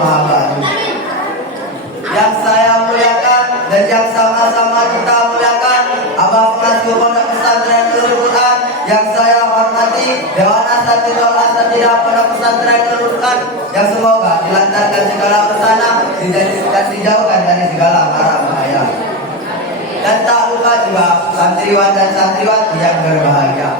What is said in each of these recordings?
amma ba'du. Yang saya muliakan dan yang sama-sama kita muliakan Abah Pengasuh Pondok Pesantren Nurul Quran, yang saya hormati Dewan Asatidul Asatidah Pondok Pesantren Nurul Quran, yang semoga dilancarkan segala urusan dan dijauhkan dari segala mara bahaya. Dan tak lupa juga santriwan dan santriwati yang berbahagia.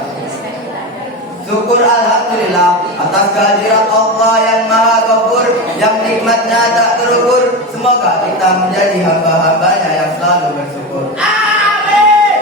Syukur alhamdulillah atas kehadirat Allah yang maha ghafur, yang nikmatnya tak terukur. Semoga kita menjadi hamba-hambanya yang selalu bersyukur. Amin.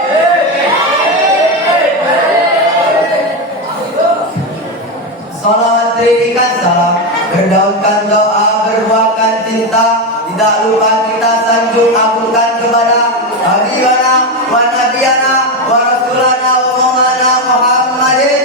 Salawat berikan salam, berdaunkan doa, berbuahkan cinta. Tidak lupa kita sanjung agungkan kepada Habibana wa Nabiyana wa Rasulana wa Maulana Muhammadin.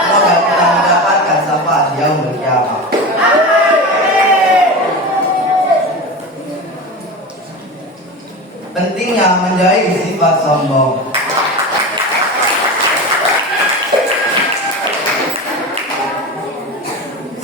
Semoga kita mendapatkan syafaat yaumul qiyamah. Pentingnya menjauhi sifat sombong.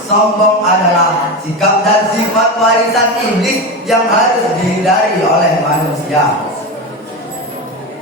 Sombong adalah sikap dan sifat warisan iblis yang harus dihindari oleh manusia.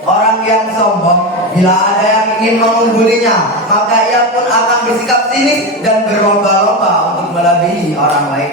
Orang yang sombong, bila ada yang ingin mengunggulinya, maka ia pun akan bersikap sinis dan berlomba-lomba untuk melebihi orang lain.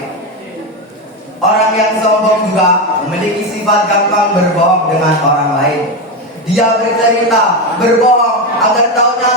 Orang yang sombong juga memiliki sifat gampang berbohong dengan orang lain. Dia bercerita, berbohong agar taunya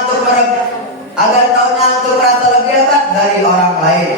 untuk merasa lebih hebat dari orang lain.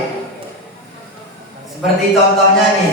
Seperti contohnya nih,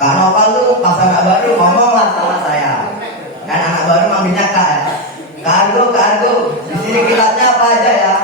Kak Nopal lu pas anak baru ngomonglah sama saya. Kan anak baru manggilnya Kak. Kak Argo, di sini kilatnya apa aja ya?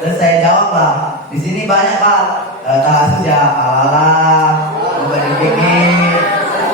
Terus saya jawab lah, di sini banyak Pak. Tahasud ya, alah, memberi pikir.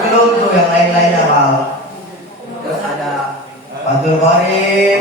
Belum tuh yang lain-lainnya Pak. Terus ada Fatul Qorib.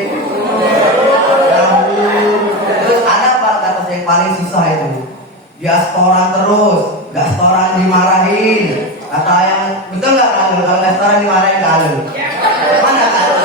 Terus ada Pak kata saya paling susah itu. Dia setoran terus, gak setoran dimarahin. Kata yang betul nggak kalau gak setoran dimarahin kalau? Mana kalau?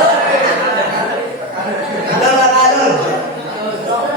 Betul nggak kalau?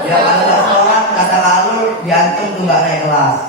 Ya kalau gak setoran kata kalau diancam tuh nggak naik kelas.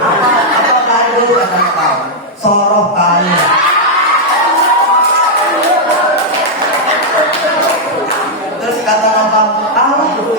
Apa kalau kata kau? Soroh kalau. Terus kata Nopal,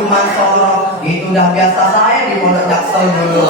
cuma soroh, itu udah biasa saya di Pondok Jaksel dulu.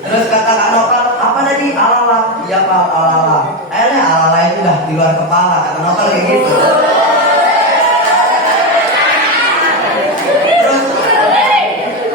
Terus kata Kak Nopal, apa tadi? Alala. Iya Pak, alala. Akhirnya alala itu udah di luar kepala, kata Nopal kayak gitu.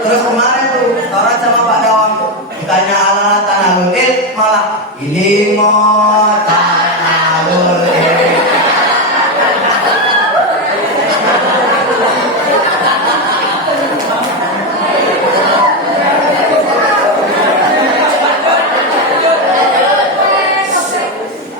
Terus kemarin tuh, orang sama Pak Dawang, bukannya alala tanalul ilm, malah ilmu tanalul ilm.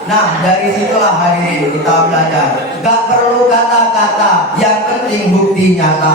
Nah, dari situlah hari ini kita belajar. Gak perlu kata-kata, yang penting bukti nyata.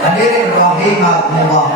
Hadirin rahimakumullah.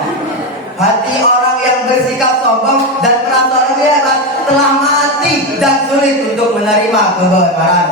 Hati orang yang bersikap sombong dan merasa lebih hebat telah mati dan sulit untuk menerima kebenaran.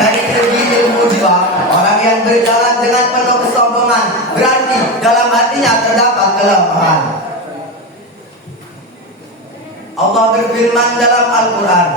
Dari segi ilmu juga, orang yang berjalan dengan penuh kesombongan berarti dalam hatinya terdapat kelemahan. Allah berfirman dalam Al-Quran,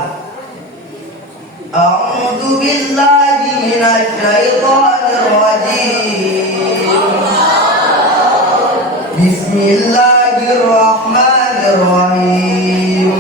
A'udzu billahi minasy syaithanir rajim. Bismillahirrahmanirrahim.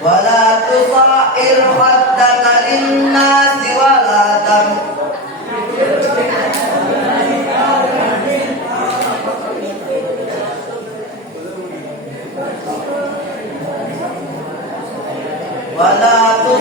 Wala tusa'ir khaddaka lin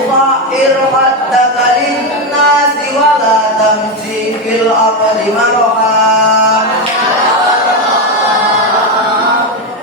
sa'ir haddaka linnasi wa la tamshi fil ardi maraha.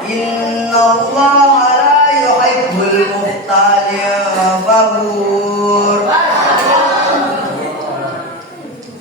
Inna Allah la yuhibbul muhtalin fakhur.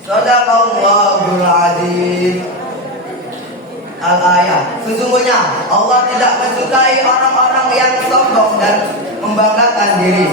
Sadaqallahul adzim. Al-ayat. Sesungguhnya Allah tidak mensukai orang-orang yang sombong dan membanggakan diri.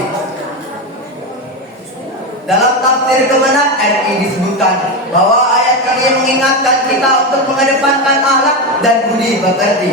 Dalam tafsir Kemenak RI disebutkan bahwa ayat ini mengingatkan kita untuk mengedepankan akhlak dan budi pekerti.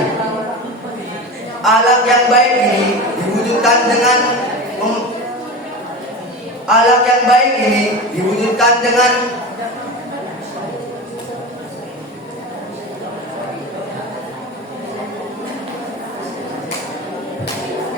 Akhlak yang baik ini diwujudkan dengan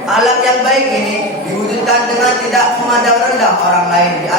Akhlak yang baik ini diwujudkan dengan tidak memandang rendah orang lain. Di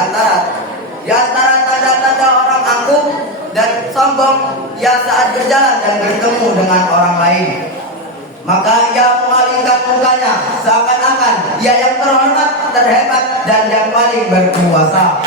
antara tanda-tanda orang angkuh dan sombong ia saat berjalan dan bertemu dengan orang lain, maka ia memalingkan mukanya seakan-akan ia yang terhormat, terhebat, dan yang paling berkuasa.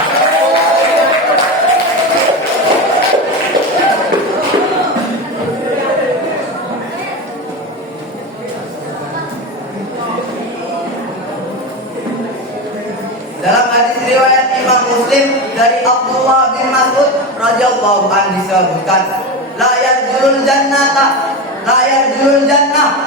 Dalam hadis riwayat Imam Muslim dari Abdullah bin Mas'ud radhiyallahu anhu disebutkan, la yarjulul jannah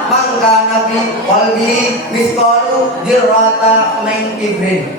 man kana fi qalbihi misqalu dzarrata min kibrin.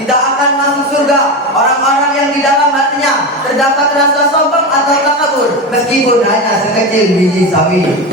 Tidak akan masuk surga orang-orang yang di dalam hatinya terdapat rasa sombong atau takabur meskipun hanya sekecil biji sawi.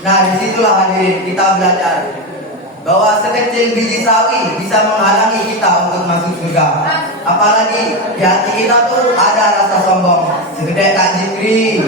Nah, disitulah hadirin kita belajar bahwa sekecil biji sawi bisa menghalangi kita untuk masuk surga. Apalagi di hati kita tuh ada rasa sombong. Segede Kak Jikri,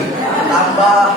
tambah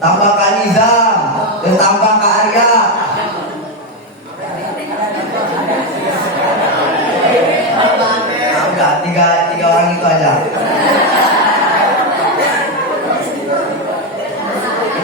Kak Nizam, terus tambah Kak Arya. Nah, udah tiga orang itu aja.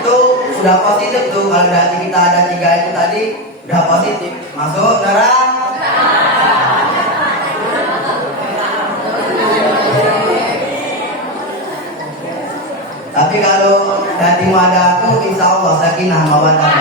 Itu sudah positif tuh kalau di hati kita ada 3 itu tadi. Udah positif, masuk neraka. Tapi kalau hatimu ada aku, insya Allah sakinah mawaddah.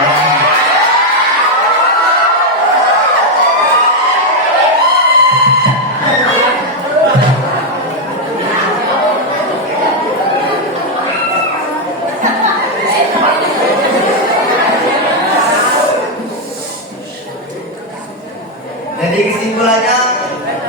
Jadi kesimpulannya,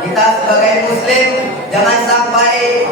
kita sebagai muslim jangan sampai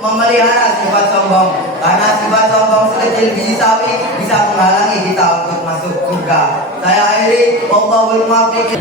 memelihara sifat sombong, karena sifat sombong sekecil biji sawi bisa menghalangi kita untuk masuk surga. Saya akhiri, wallahul muwaffiq.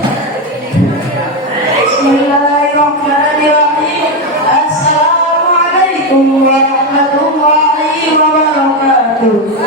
Bismillahirrahmanirrahim. Assalamualaikum warahmatullahi wabarakatuh.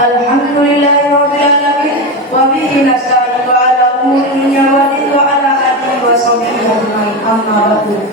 Alhamdulillahirabbil alamin wa bihi nasta'inu ala umuri dunya wa ala alihi wa sahbihi ajma'in. Amma ba'du.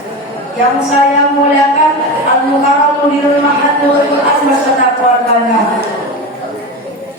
Yang saya muliakan Al-Mukarram Mudirul Mahadul Quran beserta keluarganya,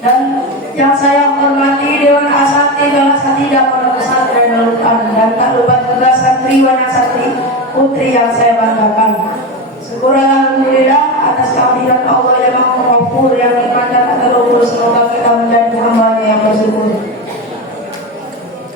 dan yang saya hormati Dewan Asatidz dan Asatidzah Pondok Pesantren Darul Quran, dan tak lupa juga santriwan santri putri yang saya banggakan. Syukur alhamdulillah atas kehadiran Allah yang Maha Ghafur, yang nikmat dan terlebur. Semoga kita menjadi hamba yang bersyukur.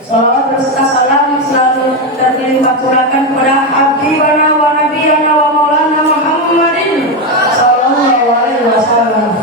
Salawat berserta salam selalu terlimpah curahkan kepada Habibana wa Nabiyana wa Maulana Muhammadin sallallahu alaihi wasallam.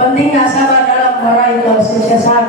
Pentingnya sabar dalam meraih kesuksesan.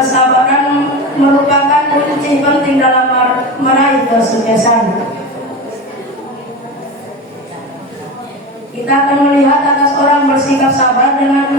Kesabaran merupakan kunci penting dalam meraih kesuksesan. Kita akan melihat atas orang bersikap sabar dengan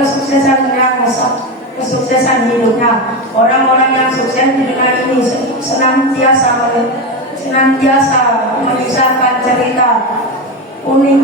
kesuksesan hidupnya. Orang-orang yang sukses di dunia ini senantiasa mengisahkan cerita unik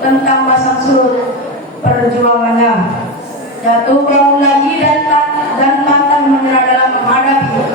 tentang masa sulit perjuangannya. Jatuh bangun lagi dan pantang menyerah dalam menghadapi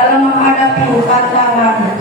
dalam menghadapi tantangan.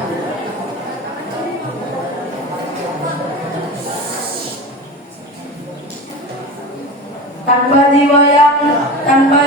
Tanpa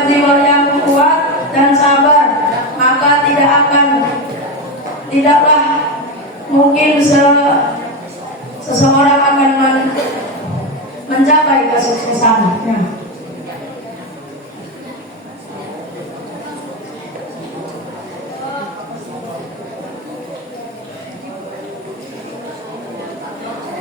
jiwa yang kuat dan sabar, maka tidaklah mungkin seseorang akan mencapai kesuksesan.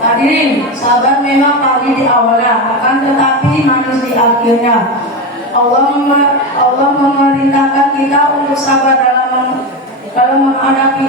Hadirin, sabar memang pahit di awalnya, akan tetapi manis di akhirnya. Allah memerintahkan kita untuk sabar dalam menghadapi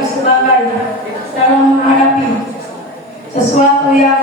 sesuatu yang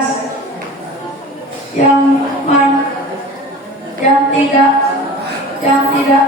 tidak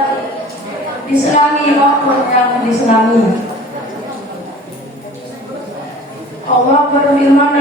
disenangi maupun yang disenangi. Allah berfirman,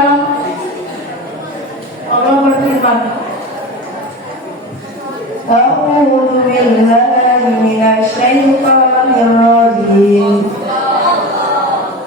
A'udzu billahi minasy syaithanir rajim.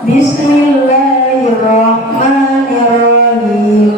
Bismillahirrahmanirrahim.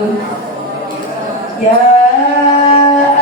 Ya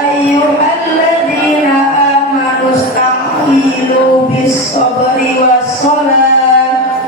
ayyuhalladzina amanu ista'iinu bis-sabri was-shalah.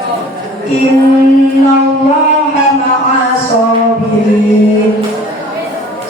Innallaha ma'as-sabirin.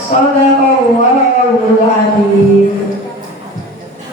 Shadaqallahul adzim.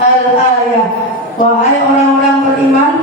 Al-ayah. Wahai orang-orang beriman,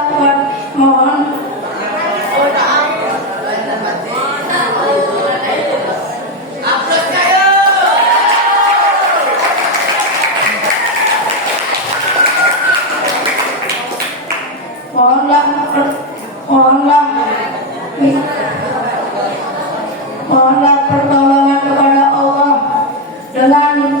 mohonlah pertolongan kepada Allah dengan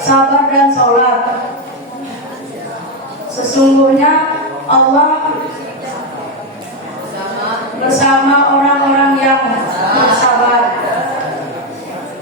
sabar dan sholat. Sesungguhnya Allah bersama orang-orang yang bersabar.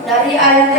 Dari ayat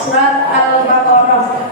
surat Al-Baqarah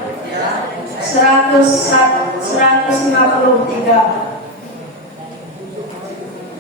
153.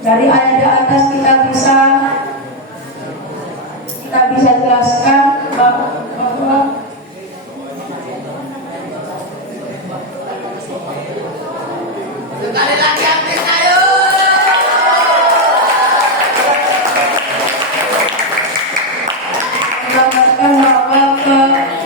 Dari ayat di atas kita bisa jelaskan bahwa sekali lagi aktif, ayo.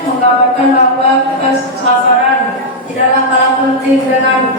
menggambarkan bahwa kesabaran tidaklah kalah penting dengan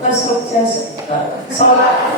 kesuksesan. Sholat.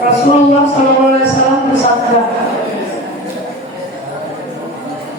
Rasulullah SAW bersabda,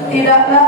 tidaklah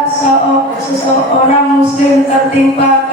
seseorang muslim tertimpa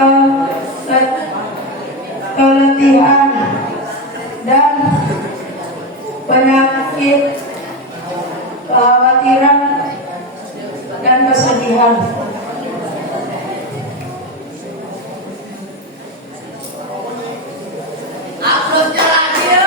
keletihan dan penyakit, kekhawatiran dan kesedihan. Uploadnya lagi ya.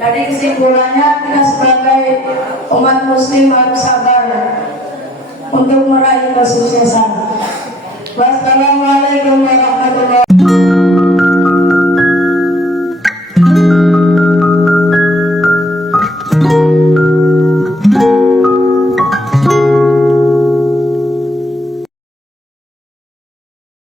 Dari kesimpulannya, kita sebagai umat muslim harus sabar untuk meraih kesuksesan. Wassalamualaikum warahmatullahi wabarakatuh.